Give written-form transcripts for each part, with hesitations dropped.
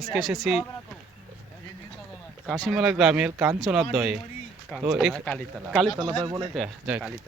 আজকে এসেছি কাশিমালা গ্রামের কাঞ্চনার দয়ে। তো কালীতলা দয় বলে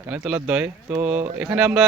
কালীতলার দয়ে। তো এখানে আমরা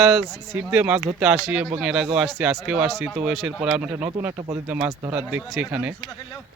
ছিপ দিয়ে মাছ ধরতে আসি এবং এর আগেও আসছি, আজকেও আসছি। তো এসের পরে আমরা নতুন একটা পদ্ধতিতে মাছ ধরার দেখছি এখানে।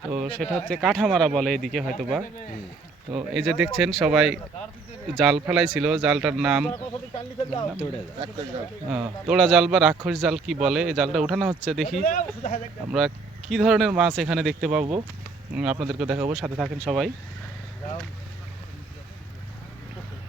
তো সেটা হচ্ছে কাঠামারা বলে এদিকে হয়তোবা। তো এই যে দেখছেন সবাই জাল ফেলাইছিল, জালটার নাম তোড়া জাল বা রাক্ষস জাল কি বলে। এই জালটা উঠানো হচ্ছে, দেখি আমরা কি ধরনের মাছ এখানে দেখতে পাবো, আপনাদেরকে দেখাবো, সাথে থাকেন সবাই।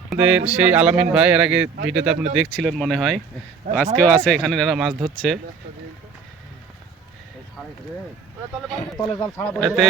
আমাদের সেই আলামিন ভাই এর আগে ভিডিওতে আপনি দেখছিলেন মনে হয়, আজকেও আছে এখানে, এরা মাছ ধরছে। এতে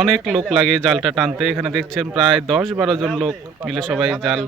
অনেক লোক লাগে জালটা টানতে। এখানে দেখছেন প্রায় 10-12 জন লোক মিলে সবাই জাল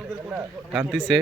টানতেছে।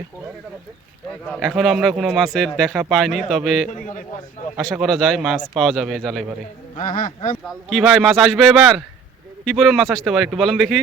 এখনো আমরা কোনো মাছের দেখা পাইনি, তবে আশা করা যায় মাছ পাওয়া যাবে জালে এবারে। কি ভাই, মাছ আসবে এবার? কি পরিমাণ মাছ আসতে পারে একটু বলেন দেখি।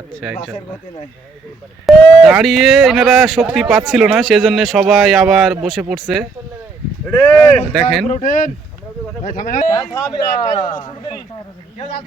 আচ্ছা, দাঁড়িয়ে এনারা শক্তি পাচ্ছিল না, সেজন্য সবাই আবার বসে পড়ছে। দেখেন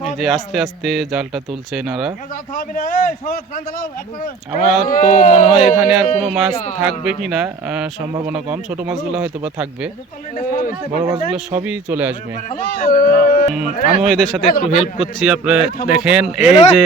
এই যে আস্তে আস্তে জালটা তুলছে এনারা। আমার তো মনে হয় এখানে আর কোনো মাছ থাকবে কিনা, সম্ভাবনা কম। ছোট মাছগুলো হয়তো বা থাকবে, বড় মাছগুলো সবই চলে আসবে। আমিও এদের সাথে একটু হেল্প করছি। আপনারা দেখেন এই যে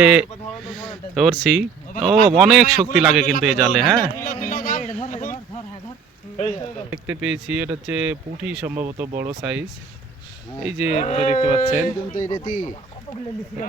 ধরছি, ও অনেক শক্তি লাগে কিন্তু এই জালে। হ্যাঁ, দেখতে পেয়েছি এটা হচ্ছে পুঁটি, সম্ভবত বড় সাইজ। এই যে দেখতে পাচ্ছেন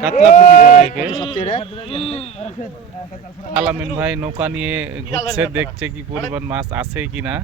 কাতলা পুঁটি বলে একে। আলামিন ভাই নৌকা নিয়ে ঘুরছে, দেখছে কি পরিমাণ মাছ আছে কিনা।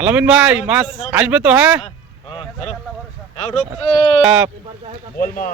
আলামিন ভাই, মাছ আসবে তো? হ্যাঁ,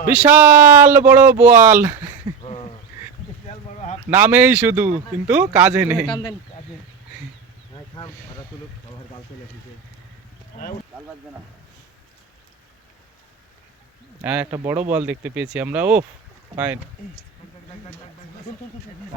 বিশাল বড় বোয়াল, নামেই শুধু, কিন্তু কাজে নেই। একটা বড় বোয়াল দেখতে পেয়েছি আমরা। ও ফাইন,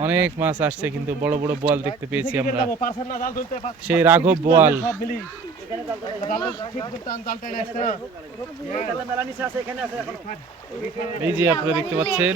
অনেক মাছ আসছে, কিন্তু বড় বড় বোয়াল দেখতে পেয়েছি আমরা, সেই রাঘব বোয়াল। এই যে আপনারা দেখতে পাচ্ছেন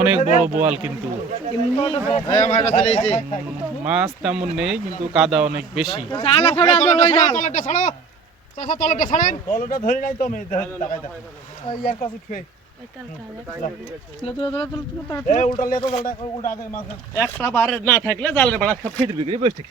অনেক বড় বোয়াল, কিন্তু মাছ তেমন নেই, কিন্তু কাদা অনেক বেশি। না থাকলে জালের বাড়া ফিট বিক্রি বসে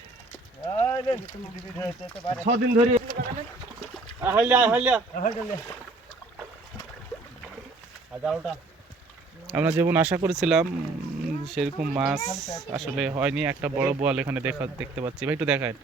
ছদিন ধরে আমরা যেমন আশা করেছিলাম সেরকম মাছ আসলে হয়নি। একটা বড় বোয়াল এখানে দেখতে পাচ্ছি। ভাই একটু দেখায়,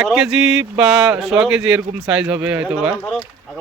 1 কেজি বা 100 কেজি এরকম সাইজ হবে হয়তো বা,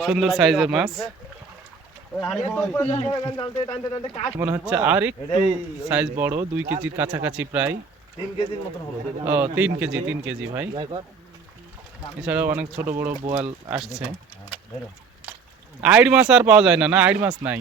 সুন্দর সাইজের মাছ মনে হচ্ছে। আর একটু সাইজ বড়, 2 কেজির কাছাকাছি প্রায়। 3 কেজি ভাই। এছাড়াও অনেক ছোট বড় বোয়াল আসছে। আইড় মাছ আর পাওয়া যায় না, না আইড় মাছ নাই।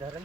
ধরেন